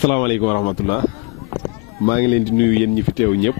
asalaamaaleykum wa rahmatullah maa ngi leen di nuyu yéen ñi fi teew ñëpp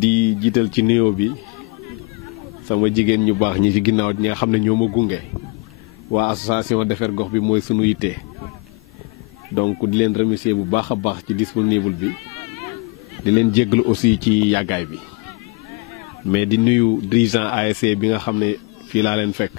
di jiital ci nuyoo bi sama jigéen ñu baax ñi ci ginnaaw ñi nga xam ne ñoo ma gunge waa association Defar Gox bi mooy sunu yitte donc di leen remercier bu baax a baax ci disponible bi di leen jéggalu aussi ci yàggaay bi mais di nuyu dirigeant ASC bi nga xam ne fii laa leen fekk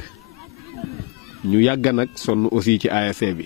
ñu yàgg nag sonn aussi ci ASC bi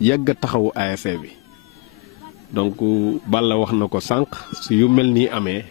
yàgg taxawu ASC bi donc Balla wax na ko sànq su yu mel nii amee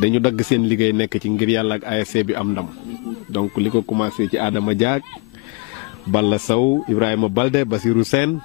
dañu dagg seen liggéey nekk ci ngir yàlla ak ASC bi am ndam donc li ko commencé ci Adama Diak Balla Sow Ibrahima Balde Basirou Sène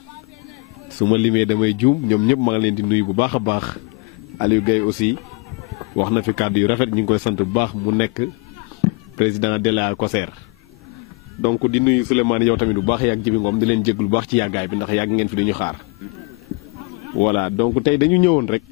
su ma limee damay juum ñoom ñëpp maa ngi leen di nuyu bu baax a baax Aliou Gueye aussi wax na fi kàddu yu rafet ñu ngi koy sant bu baax mu nekk président de la COSER. donc di nuyu Souleymane yow tamit bu baax yàgg Jibi Ngom di leen jéglu bu baax ci yàggaay bi ndax yàgg ngeen fi dañu xaar voilà donc tey dañu ñëwoon rek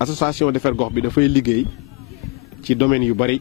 association Defar Gox bi dafay liggéey ci domaine yu bari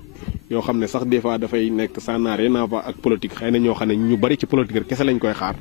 yoo xam ne sax des fois dafay nekk ça n'a rien à voir ak politique xëy na ñoo xam ne ñu bari ci politique rek kese lañ koy xaar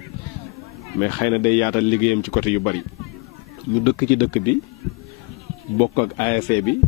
mais xëy na day yaatal liggéeyam ci côté yu bari ñu dëkk ci dëkk bi bokk ak ASC bi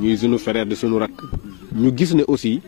ñuy sunu frère di sunu rakk ñu gis ne aussi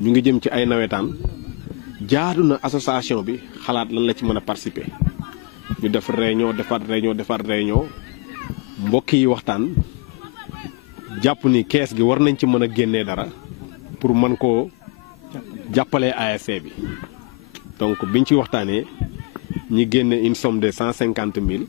ñu ngi jëm ci ay nawetaan jaadu na association bi xalaat lan la ci mën a participer ñu def réunion defaat réunion mbokk yi waxtaan jàpp ni kees gi war nañ ci mën a génnee dara pour mën koo jàppalee ASC bi donc biñ ci waxtaanee ñi génne une somme de 150 000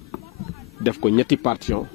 def ko ñetti partition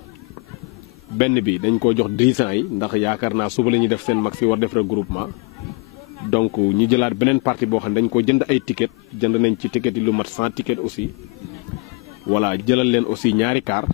benn bi dañ koo jox dirigeants yi ndax yaakaar naa suba la ñuy def seen mag si war def regroupement donc ñu jëlaat beneen partie boo xam ne dañ ko jënd ay ticket jënd nañ ci ticket yi lu mat 100 ticket aussi voilà jëlal leen aussi ñaari car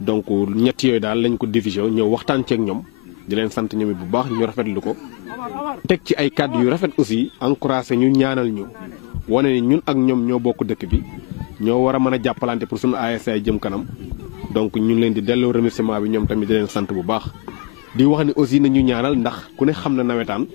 donc ñett yooyu daal lañ ko division ñëw waxtaan ceeg ñoom di leen sant ñoom bu baax ñu rafetlu ko teg ci ay kàddu yu rafet aussi encouragé ñu ñaanal ñu wane ni ñun ak ñoom ñoo bokk dëkk bi ñoo war a mën a jàppalante pour suñu ASC jëm kanam donc ñu ngi leen di delloo remerciement bi ñoom tamit di leen sant bu baax di wax ni aussi nañu ñaanal ndax ku ne xam na nawetaan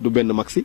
du benn maxi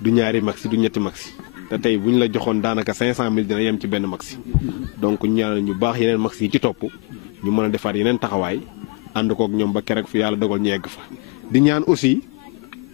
du ñaari maxi du ñetti maxi te tey bu ñu la joxoon daanaka 500000 dina yem ci benn maxi donc ñu ñaanal ñu baax yeneen maxi yi ci topp ñu mën a defaat yeneen taxawaay ànd kook ñoom ba keroog fi yàlla dogal ñu yegg fa. di ñaan aussi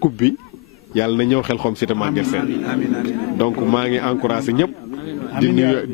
coupe bi yàlla na ñëw Xelcom Cité Maguette Sène donc maa ngi encouragé ñëpp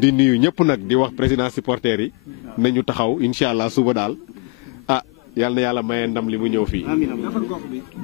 di nuyu ñëpp nag di wax président supporters yi nañu taxaw incha allah suba daal yàlla na yàlla maye ndam li mu ñëw fii.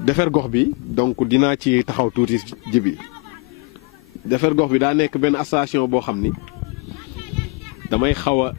Defar Gox bi donc dinaa ci taxaw tuuti jibi Defar Gox bi daa nekk benn association boo xam ni damay xaw a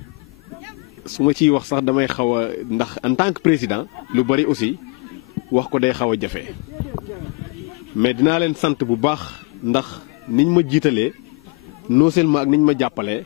su ma ciy wax sax damay xaw a ndax en tant que président lu bari aussi wax ko day xaw a jafe mais dinaa leen sant bu baax ndax niñ ma jiitalee non seulement ak niñ ma jàppalee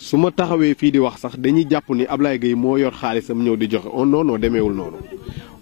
su ma taxawee fii di wax sax dañuy jàpp ni Ablaye Gueye moo yor xaalisam ñëw di joxe non demeewul noonu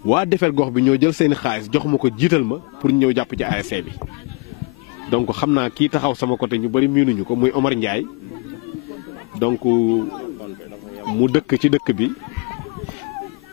waa Defar Gox bi ñoo jël seen xaalis jox ma ko jiital ma pour ñëw jàpp ci ASC bi donc xam naa kii taxaw sama côté ñu bari miinuñu ko muy Omar Ndiaye donc mu dëkk ci dëkk bi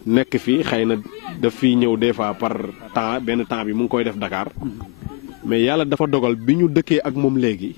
nekk fi xëy na daf fiy ñëw des fois par temps benn temps bi mu ngi koy def Dakar mais yàlla dafa dogal bi ñu dëkkee ak moom léegi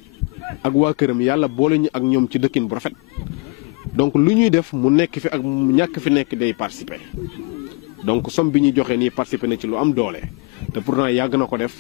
ak waa këram yàlla boole ñu ak ñoom ci dëkkin bu rafet donc lu ñuy def mu nekk fi ak mu ñàkk fi nekk day participer donc somme bi ñuy joxe nii participer na ci lu am doole te pourtant yàgg na ko def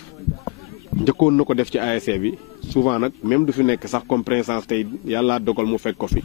njëkkoon na ko def ci ASC bi souvent nag même du fi nekk sax comme présence tey yàlla dogal mu fekk ko fi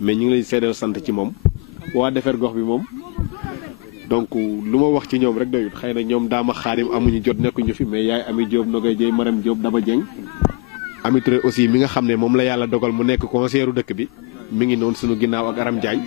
mais ñu ngi lay seedal sant ci moom waa Defar Gox bi moom donc lu ma wax ci ñoom rek doyut xëy na ñoom daama xaadim amuñu jot nekkuñu fi mais yaay Ami Diop Nogay Dieye Maram Diop Daba Dieng Ami Touré aussi mi nga xam ne moom la yàlla dogal mu nekk conseilleru dëkk bi mi ngi noonu suñu ginnaaw ak Aram Diagne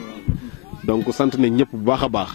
donc sant nañ ñëpp bu baax a baax.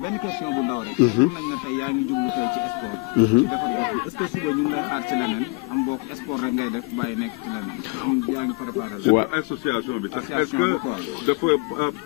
benn question bu ndaw rek. nañ na tey yaa ngi jublu tey ci sport. ci Defar Gox bi est-ce que suba ñu ngi lay xaar ci leneen am bokk sport rek ngay def bàyyi nekk ci leneen yaa ngi préparé. waaw association bi est-ce que dafa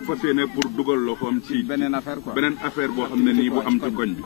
fas yéene pour dugal loxoom ci beneen affaire quoi beneen affaire boo xam ne nii bu am ci koñ bi.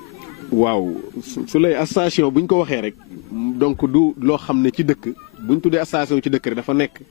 waaw su lay association bu ñu ko waxee rek donc du loo xam ne ci dëkk bu ñu tuddee association ci dëkk rek dafa nekk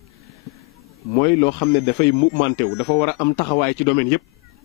mooy loo xam ne dafay mouvementé wu dafa war a am taxawaay ci domaine yëpp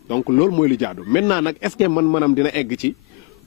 donc loolu mooy lu jaadu maintenant nag est-ce que man dina egg ci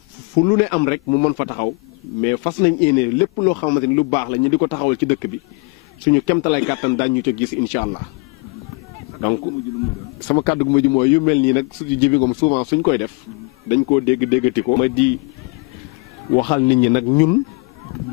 fu lu ne am rek mu mën fa taxaw mais fas nañ yéene lépp loo xamante ni lu baax la ñu di ko taxawal ci dëkk bi suñu kemtalay kàttan daañu ñu ca gis incha allah. donc sama kàddu gu mujj mooy yu mel nii nag su Jibi Ngom souvent suñ koy def dañ koo déggati ko. ma di waxal nit ñi nag ñun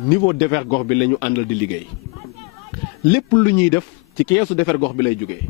niveau defar gox bi la ñu àndal di liggéey lépp lu ñuy def ci keesu defar gox bi lay jógee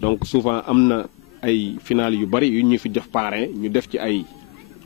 donc souvent am na ay final yu bari yu ñu fi def parrain ñu def ci ay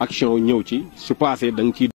action ñëw ci su passé da nga ciy